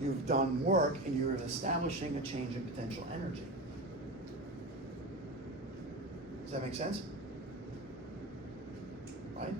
you've done work and you're establishing a change in potential energy. Does that make sense? Right?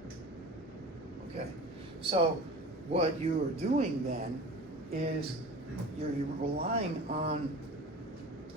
Okay. So what you are doing then is you're relying on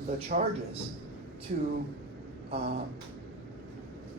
the charges to,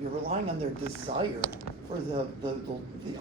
you're relying on their desire for the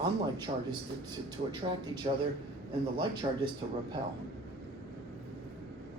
unlike charges to attract each other and the like charges to repel.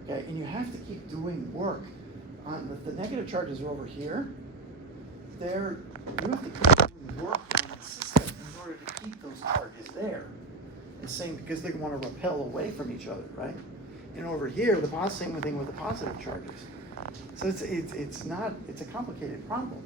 Okay, and you have to keep doing work on the negative charges are over here. You have to keep doing work on the system in order to keep those charges there. The same because they want to repel away from each other, right? And over here, the same thing with the positive charges. So it's a complicated problem.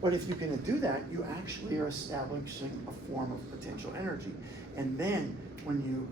But if you're going to do that, you actually are establishing a form of potential energy. And then when you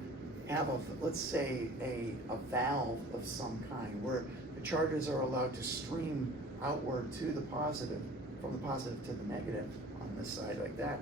have let's say a valve of some kind where the charges are allowed to stream outward to the positive, from the positive to the negative on this side like that,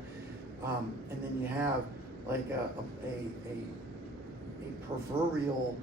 and then you have like a proverbial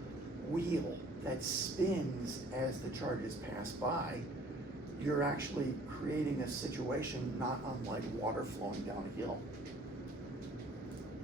wheel that spins as the charges pass by, you're actually creating a situation not unlike water flowing down a hill.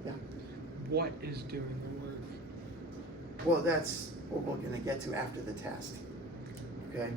Yeah. What is doing the work? Well, that's what we're going to get to after the test. Okay?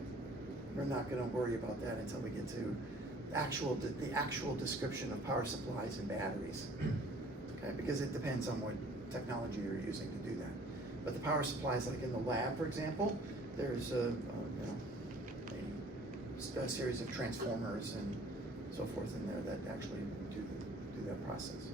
We're not going to worry about that until we get to the actual description of power supplies and batteries. Okay? Because it depends on what technology you're using to do that. But the power supplies, like in the lab, for example, there's a series of transformers and so forth in there that actually do that process.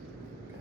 Okay?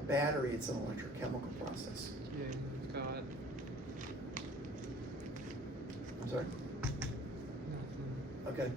A battery, it's an electrochemical process. Yeah, it's got I'm sorry? nothing. Okay.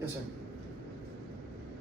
Yes, sir.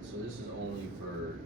So this is only for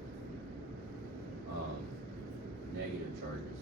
negative charges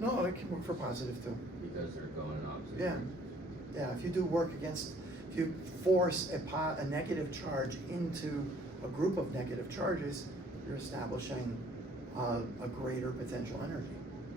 No, it can work for positive too. because they're going in opposite Yeah. directions. Yeah, if you force a negative charge into a group of negative charges, you're establishing a greater potential energy.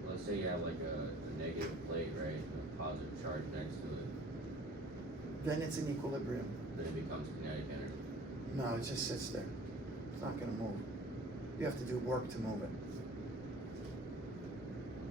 Let's say you have like a negative plate, right, and a positive charge next to it, Then it's in equilibrium. then it becomes kinetic energy. No, it just sits there. It's not going to move. You have to do work to move it.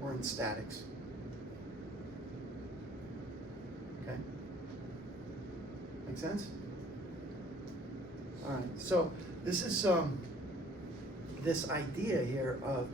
We're in statics. Okay? Make sense? All right. So this is this idea here of,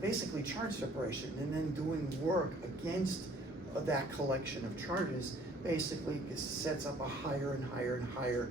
basically charge separation and then doing work against that collection of charges basically sets up a higher and higher and higher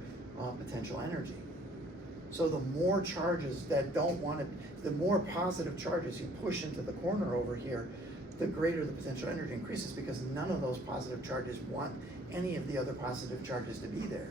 potential energy. So the more charges that don't want to, the more positive charges you push into the corner over here, the greater the potential energy increases because none of those positive charges want any of the other positive charges to be there.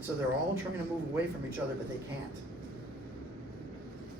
So they're all trying to move away from each other, but they can't.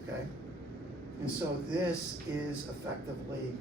Okay? And so this is effectively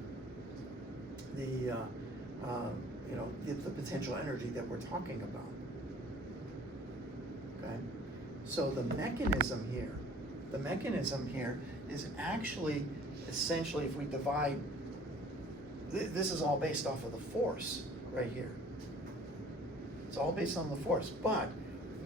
the potential energy that we're talking about. Okay? So the mechanism here is actually essentially, if we divide, this is all based off of the force right here. It's all based on the force. But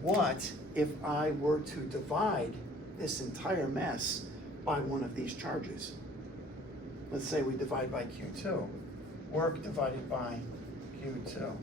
what if I were to divide this entire mess by one of these charges? Let's say we divide by Q2. Work divided by Q2.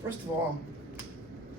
First of all,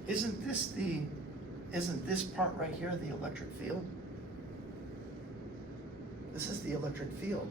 isn't this part right here the electric field? This is the electric field.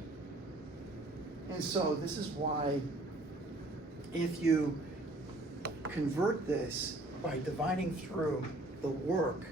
And so this is why if you convert this by dividing through the work,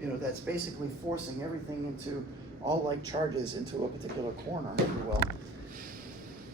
that's basically forcing everything into all like charges into a particular corner, if you will,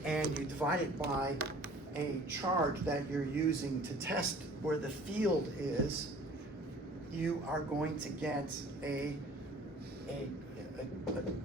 and you divide it by a charge that you're using to test where the field is, you are going to get a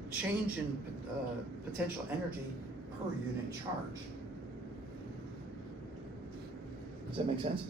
change in potential energy per unit charge. Does that make sense?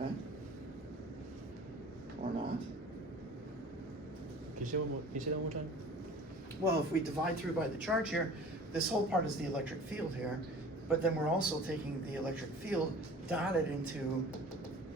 Okay. Or not? Can you say that one more time? Well, if we divide through by the charge here, this whole part is the electric field here, but then we're also taking the electric field dotted into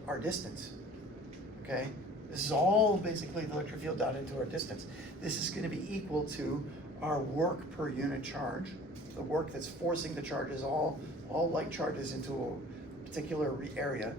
our distance, okay? This is all basically the electric field dotted into our distance. This is gonna be equal to our work per unit charge, the work that's forcing the charges, all like charges into a particular area.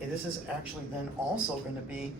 And this is actually then also gonna be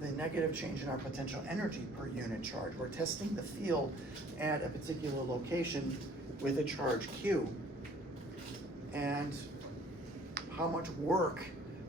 the negative change in our potential energy per unit charge. We're testing the field at a particular location with a charge Q. And how much work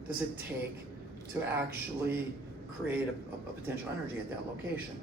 does it take to actually create a potential energy at that location?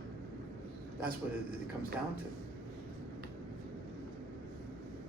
That's what it comes down to.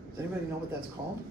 Does anybody know what that's called?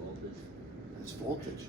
Voltage. It's voltage.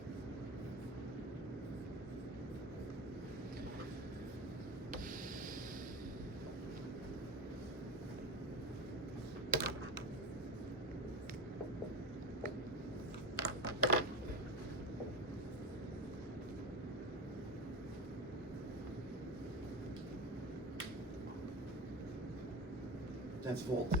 That's voltage.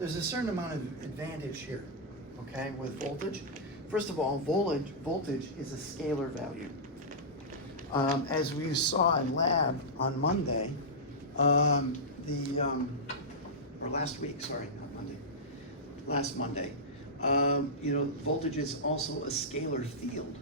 There's a certain amount of advantage here, okay, with voltage. First of all, voltage is a scalar value. As we saw in lab on Monday, or last week, sorry, not Monday, last Monday, voltage is also a scalar field.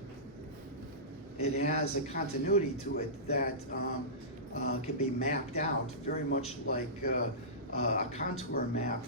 It has a continuity to it that can be mapped out very much like a contour map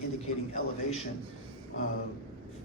indicating elevation of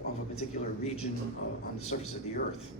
a particular region on the surface of the earth.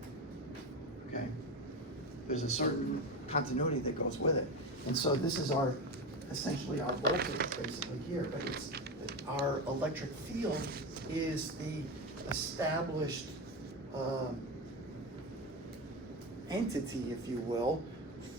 Okay? There's a certain continuity that goes with it. And so this is essentially our voltage basically here, but it's our electric field is the established entity, if you will,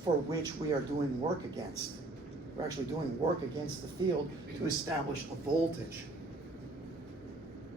for which we are doing work against. We're actually doing work against the field to establish a voltage.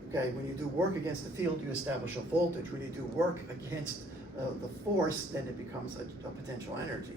Okay, when you do work against the field, you establish a voltage. When you do work against the force, then it becomes a potential energy,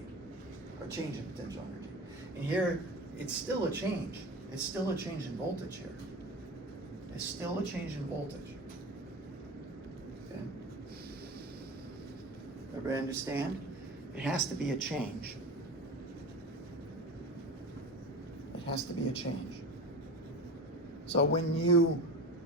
or change in potential energy. And here, it's still a change. It's still a change in voltage here. It's still a change in voltage. Okay? Everybody understand? It has to be a change. It has to be a change. So when you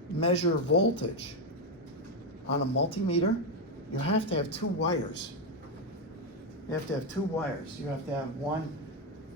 measure voltage on a multimeter, you have to have two wires. You have to have two wires. You have to have one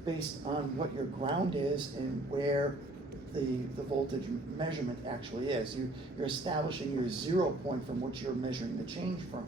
based on what your ground is and where the voltage measurement actually is. You're establishing your 0 point from which you're measuring the change from.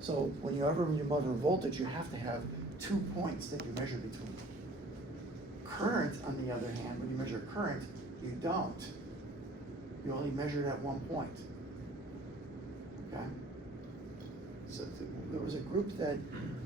So whenever you measure voltage, you have to have 2 points that you measure between. Current, on the other hand, when you measure current, you don't. You only measure it at 1 point. Okay? So there was a group that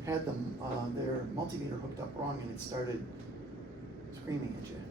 had their multimeter hooked up wrong and it started screaming at you.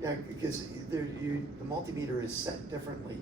Yeah, because the multimeter is set differently.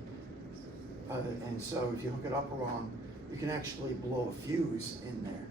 And so if you hook it up wrong, you can actually blow a fuse in there.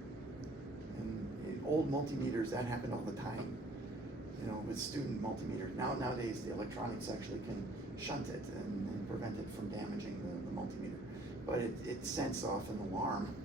And in old multimeters, that happened all the time, with student multimeters. Nowadays, the electronics actually can shunt it and prevent it from damaging the multimeter. But it sends off an alarm.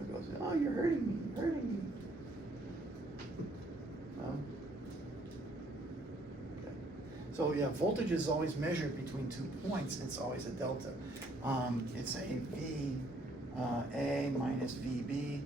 It goes, oh, you're hurting me, you're hurting me. Well, okay. So yeah, voltage is always measured between 2 points. It's always a delta. It's a V A minus VB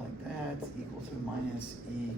like that, equal to minus E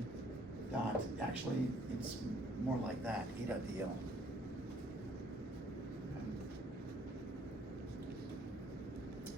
dot, actually, it's more like that, E dot DL.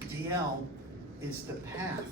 DL is the path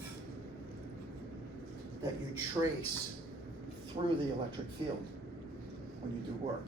that you trace through the electric field when you do work.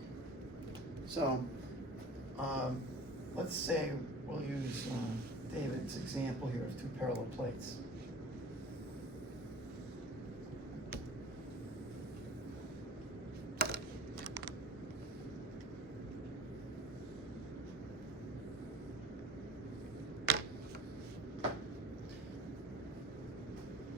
So, let's say we'll use David's example here of two parallel plates.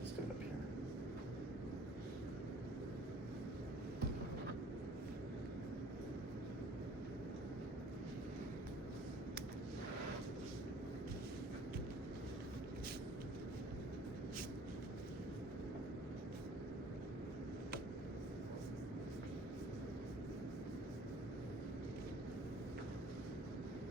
Let's do it up here.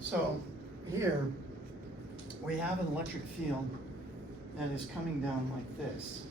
So here we have an electric field that is coming down like this.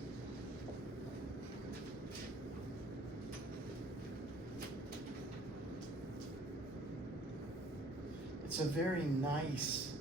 It's a very nice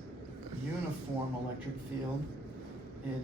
uniform electric field. It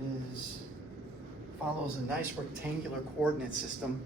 follows a nice rectangular coordinate system.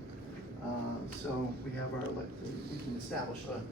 So we have we can establish a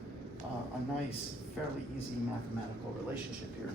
nice, fairly easy mathematical relationship here.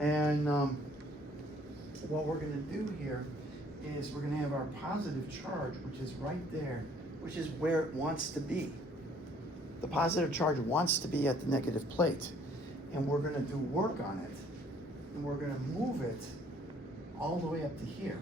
And what we're gonna do here is we're gonna have our positive charge, which is right there, which is where it wants to be. The positive charge wants to be at the negative plate. And we're gonna do work on it. And we're gonna move it all the way up to here.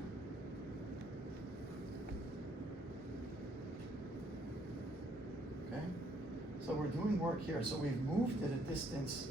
Okay? So we're doing work here. So we've moved it a distance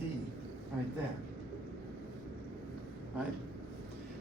D, right there. Right?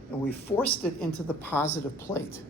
And we forced it into the positive plate.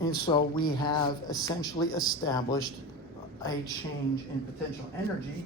And so we have essentially established a change in potential energy,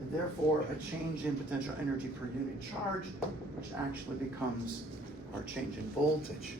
and therefore a change in potential energy per unit charge, which actually becomes our change in voltage.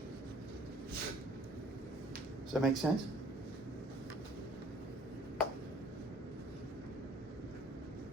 Does that make sense?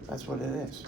That's what it is.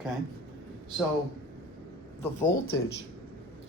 Okay? So the voltage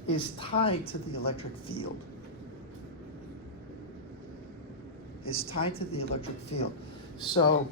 is tied to the electric field. So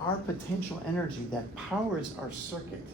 our potential energy that powers our circuit,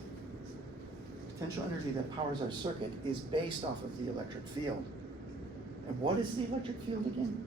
is based off of the electric field. And what is the electric field again?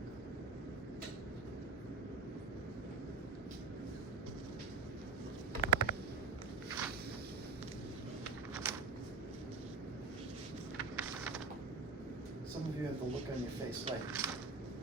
Some of you have the look on your face like,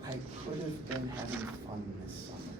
I could have been having fun this summer.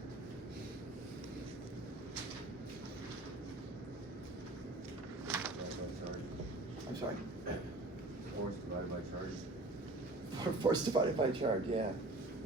I'm sorry? Force divided by charge. Force divided by charge, yeah.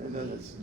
And then it's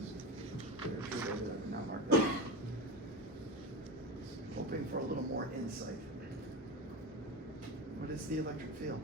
now mark that. Hoping for a little more insight. What is the electric field?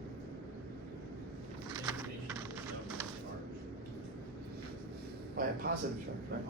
By a positive charge, right?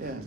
Yeah. Yeah.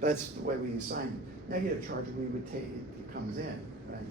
That's the way we assign it. Negative charge, we would take, it comes in, right?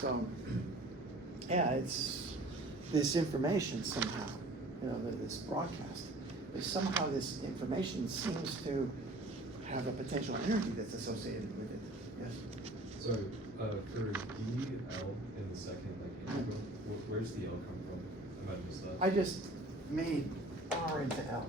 So, yeah, it's this information somehow, this broadcast, somehow this information seems to have a potential energy that's associated with it. Yes? So, for DL in the second, integral, where's the L come from? I might have missed that. I just made R into L.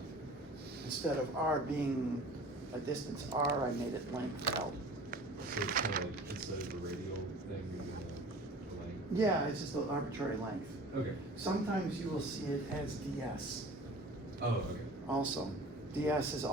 Instead of R being a distance R, I made it length L. So it's kind of like, instead of a radial thing, we do a length? Yeah, it's just an arbitrary length. Okay. Sometimes you will see it as DS Oh, okay. also. DS is